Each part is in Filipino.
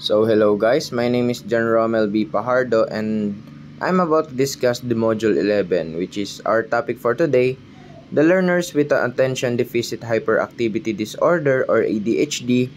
So hello guys, my name is John Romel B. Pajardo and I'm about to discuss the Module 11, which is our topic for today, the learners with an attention deficit hyperactivity disorder or ADHD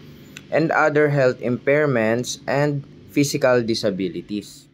and other health impairments and physical disabilities.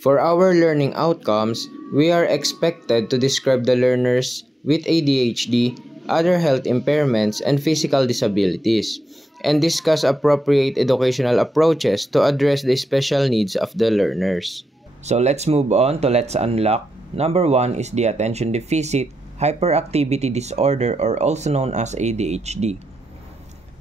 For our learning outcomes, we are expected to describe the learners with ADHD, other health impairments, and physical disabilities, and discuss appropriate educational approaches to address the special needs of the learners. So let's move on to Let's Unlock. Number 1 is the attention deficit hyperactivity disorder, or also known as ADHD.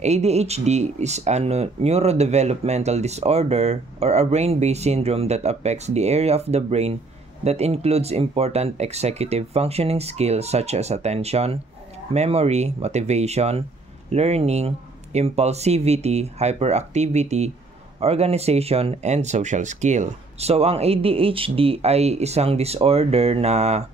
ADHD is a neurodevelopmental disorder or a brain-based syndrome that affects the area of the brain that includes important executive functioning skills such as attention, memory, motivation, learning, impulsivity, hyperactivity, organization, and social skill. So, ang ADHD ay isang disorder na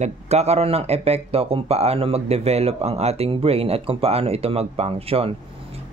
nagkakaroon ng epekto kung paano mag-develop ang ating brain at kung paano ito mag-function.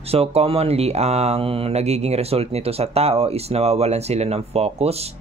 So, commonly, ang nagiging result nito sa tao is nawawalan sila ng focus.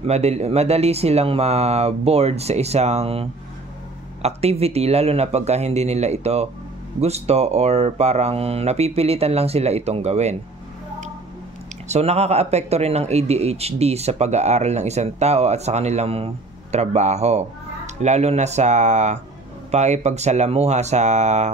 Madali silang ma-bored sa isang activity, lalo na pagka hindi nila ito gusto or parang napipilitan lang sila itong gawin. So, nakaka-apekto rin ng ADHD sa pag-aaral ng isang tao at sa kanilang trabaho, lalo na sa pakipagsalamuha sa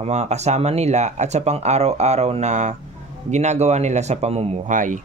mga kasama nila at sa pang-araw-araw na ginagawa nila sa pamumuhay.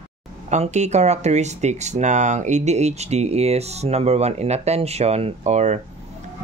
Ang key characteristics ng ADHD is number 1, inattention or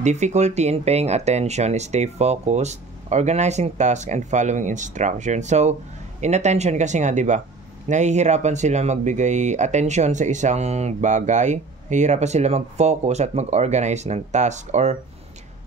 difficulty in paying attention, stay focused, organizing tasks, and following instructions. So, inattention kasi nga, di ba? Nahihirapan sila magbigay attention sa isang bagay, hihirapan sila mag-focus at mag-organize ng task, or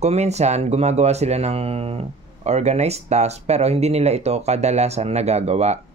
kung minsan gumagawa sila ng organized task pero hindi nila ito kadalasan nagagawa.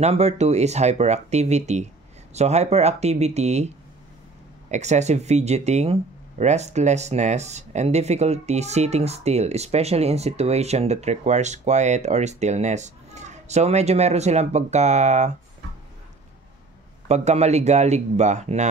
Number 2 is hyperactivity. So hyperactivity, excessive fidgeting, restlessness, and difficulty sitting still, especially in situation that requires quiet or stillness. So medyo meron silang pagkamaligalig ba na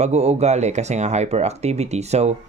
pag-uugali kasi nga hyperactivity. So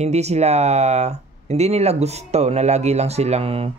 hindi nila gusto na lagi lang silang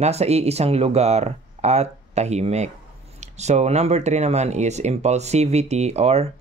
nasa iisang lugar at tahimik. So number 3 naman is impulsivity or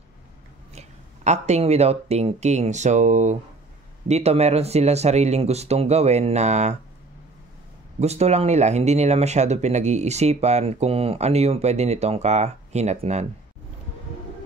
acting without thinking. So dito meron sila sariling gustong gawin na gusto lang nila, hindi nila masyado pinag-iisipan kung ano yung pwede nitong kahinatnan.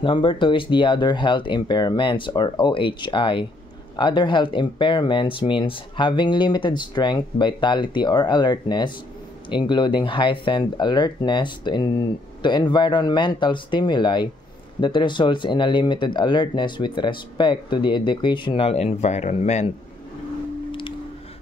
Number 2 is the other health impairments or OHI. Other health impairments means having limited strength, vitality, or alertness, including heightened alertness to environmental stimuli that results in a limited alertness with respect to the educational environment.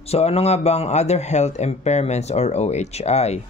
So, ano nga bang other health impairments or OHI?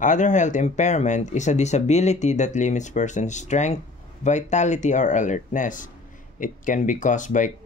Other health impairment is a disability that limits person's strength, vitality, or alertness. It can be caused by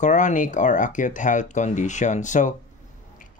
chronic or acute health condition. So,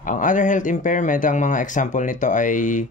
ang other health impairment, ang mga example nito ay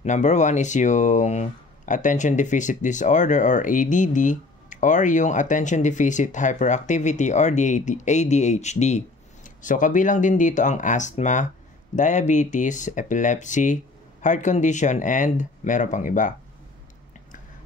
number 1 is yung attention deficit disorder or ADD, or yung attention deficit hyperactivity or ADHD. So, kabilang din dito ang asthma, diabetes, epilepsy, heart condition, and meron pang iba.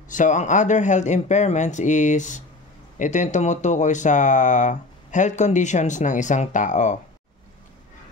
So, ang other health impairments is, ito yung tumutukoy sa health conditions ng isang tao.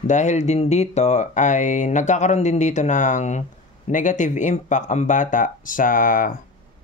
Dahil din dito, ay nagkakaroon din dito ng negative impact ang bata sa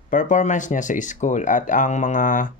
performance niya sa school. At ang mga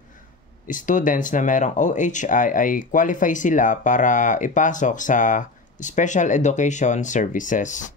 students na merong OHI ay qualify sila para ipasok sa special education services.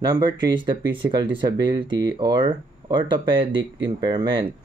Number 3 is the physical disability or orthopedic impairment.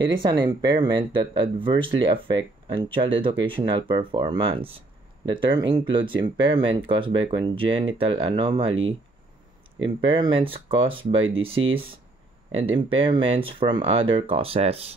It is an impairment that adversely affects a child's educational performance. The term includes impairment caused by congenital anomaly, impairments caused by disease, and impairments from other causes.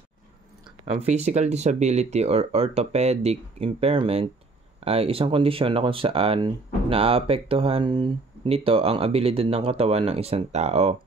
Ang physical disability or orthopedic impairment ay isang kondisyon na kung saan naaapektuhan nito ang abilidad ng katawan ng isang tao.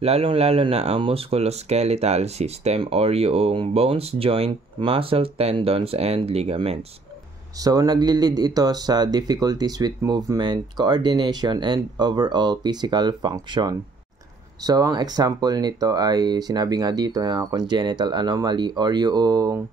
lalong-lalo na ang musculoskeletal system or yung bones, joint, muscle, tendons, and ligaments. So, naglilid ito sa difficulties with movement, coordination, and overall physical function. So, ang example nito ay sinabi nga dito na congenital anomaly or yung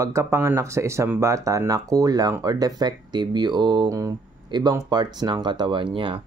pagkapanganak sa isang bata na kulang or defective yung ibang parts ng katawan niya.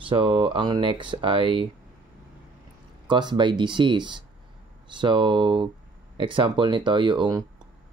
So, ang next ay caused by disease. So, example nito yung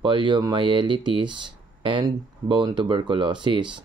poliomyelitis and bone tuberculosis.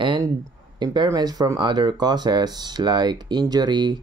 And impairments from other causes like injury.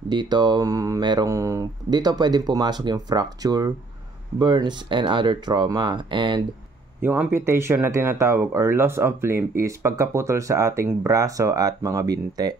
Dito pwedeng pumasok yung fracture, burns, and other trauma. And yung amputation na tinatawag or loss of limb is pagkaputol sa ating braso at mga binte.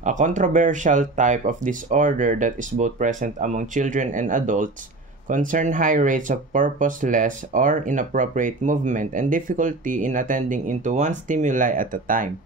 A controversial type of disorder that is both present among children and adults concern high rates of purposeless or inappropriate movement and difficulty in attending into one stimuli at a time.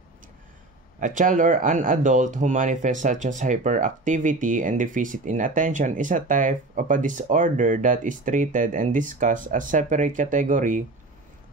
A child or an adult who manifests such as hyperactivity and deficit in attention is a type of a disorder that is treated and discussed as separate category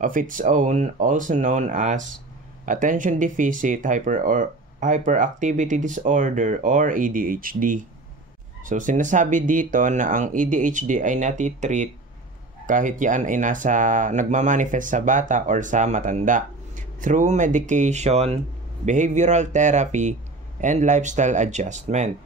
of its own, also known as attention deficit hyperactivity disorder or ADHD. So, sinasabi dito na ang ADHD ay natitreat kahit yan ay nagmamanifest sa bata or sa matanda through medication, behavioral therapy, and lifestyle adjustment.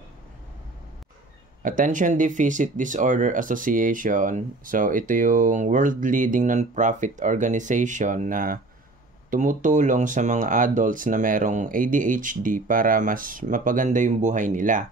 Attention Deficit Disorder Association, so ito yung world-leading non-profit organization na tumutulong sa mga adults na merong ADHD para mas mapaganda yung buhay nila.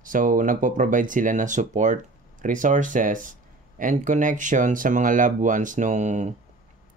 So, nagpo-provide sila ng support, resources, and connection sa mga loved ones nung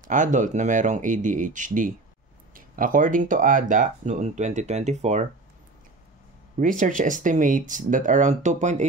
adult na merong ADHD. According to ADA, noong 2024, research estimates that around 2.8%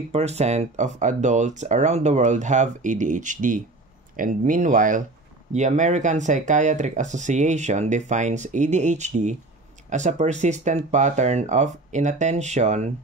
of adults around the world have ADHD. And meanwhile, the American Psychiatric Association defines ADHD as a persistent pattern of inattention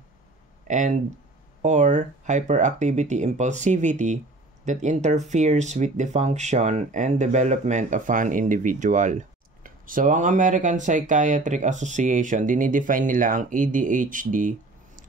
and or hyperactivity impulsivity that interferes with the function and development of an individual. So, ang American Psychiatric Association, dinidefine nila ang ADHD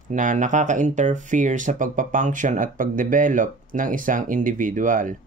na nakaka-interfere sa pagpapunction at pagdevelop ng isang individual.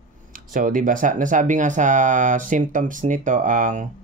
So, di ba, nasabi nga sa symptoms nito ang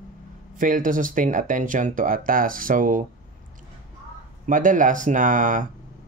fail to sustain attention to a task. So, madalas na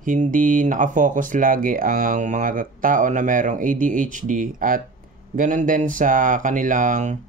hindi nakafocus lagi ang mga tao na merong ADHD at ganun din sa kanilang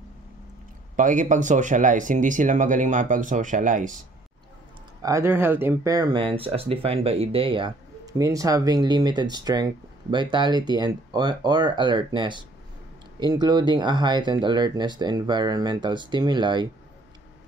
pakikipag-socialize. Hindi sila magaling makipag-socialize. Other health impairments as defined by IDEA means having limited strength, vitality, and or alertness, including a heightened alertness to environmental stimuli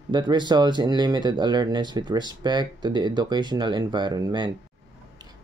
that results in limited alertness with respect to the educational environment.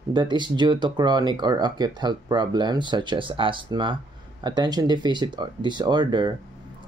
That is due to chronic or acute health problems such as asthma, attention deficit disorder,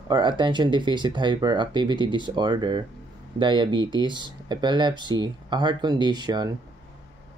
or attention deficit hyperactivity disorder, diabetes, epilepsy, a heart condition,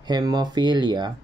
hemophilia,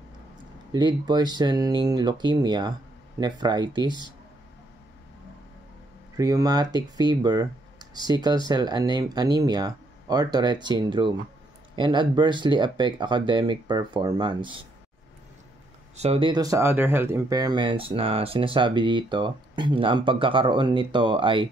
lead poisoning leukemia, nephritis, rheumatic fever, sickle cell anemia, or Tourette syndrome, and adversely affect academic performance. So, dito sa other health impairments na sinasabi dito, na ang pagkakaroon nito ay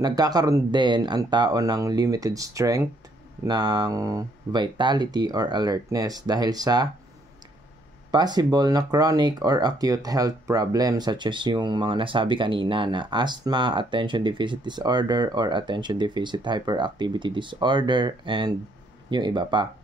nagkakaroon din ang tao ng limited strength, ng vitality or alertness dahil sa possible na chronic or acute health problems such as yung mga nasabi kanina na asthma, attention deficit disorder, or attention deficit hyperactivity disorder, and yung iba pa.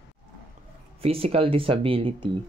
Physical disability.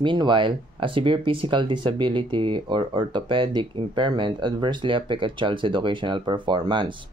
Meanwhile, a severe physical disability or orthopedic impairment adversely affect a child's educational performance.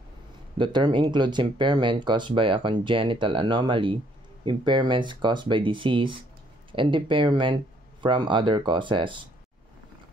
The term includes impairment caused by a congenital anomaly, impairments caused by disease, and impairment from other causes.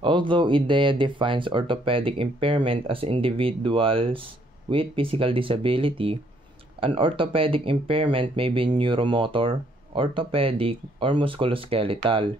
Although IDEA defines orthopedic impairment as individuals with physical disability, an orthopedic impairment may be neuromotor orthopedic, or musculoskeletal.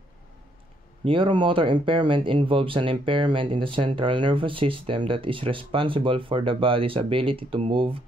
Neuromotor impairment involves an impairment in the central nervous system that is responsible for the body's ability to move,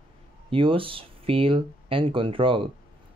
use, feel, and control.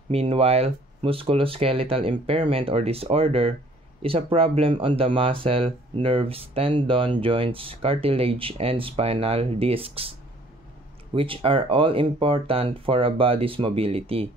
Meanwhile, musculoskeletal impairment or disorder is a problem on the muscle, nerves, tendon, joints, cartilage, and spinal discs, which are all important for a body's mobility.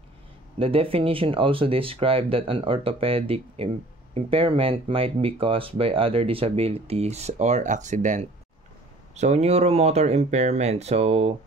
The definition also described that an orthopedic impairment might be caused by other disabilities or accident. So, neuromotor impairment. So,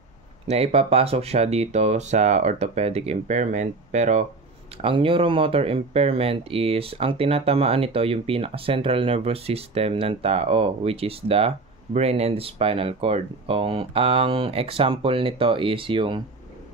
naipapasok siya dito sa orthopedic impairment. Pero, ang neuromotor impairment is, ang tinatamaan nito yung pinaka-central nervous system ng tao, which is the brain and the spinal cord. Ang example nito is yung,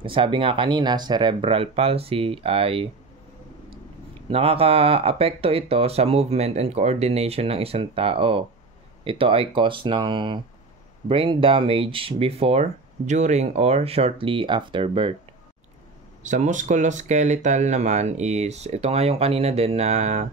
sabi nga kanina, cerebral palsy ay nakaka-apekto ito sa movement and coordination ng isang tao. Ito ay cause ng brain damage before, during, or shortly after birth. Sa musculoskeletal naman is, ito nga yung kanina din na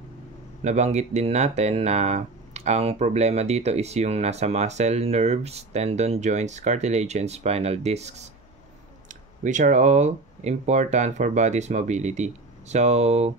nabanggit din natin na ang problema dito is yung nasa muscle, nerves, tendon, joints, cartilage, and spinal discs, which are all important for body's mobility. So,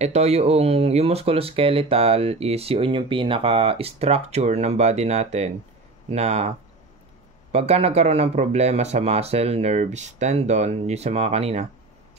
ito yung musculoskeletal is yung pinaka-structure ng body natin na pagka nagkaroon ng problema sa muscle, nerves, tendon, yung sa mga kanina,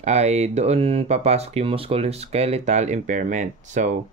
ay doon papasok yung musculoskeletal impairment. So,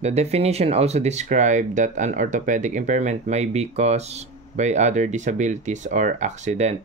the definition also described that an orthopedic impairment may be caused by other disabilities or accident.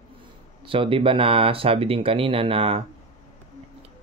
So, di ba na sabi din kanina na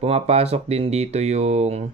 pumapasok din dito yung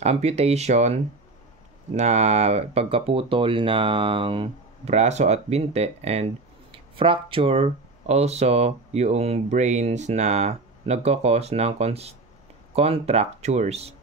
amputation na pagkaputol ng braso at binte, and fracture also yung brains na nagkakos ng contractures.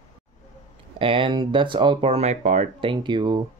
And that's all for my part. Thank you.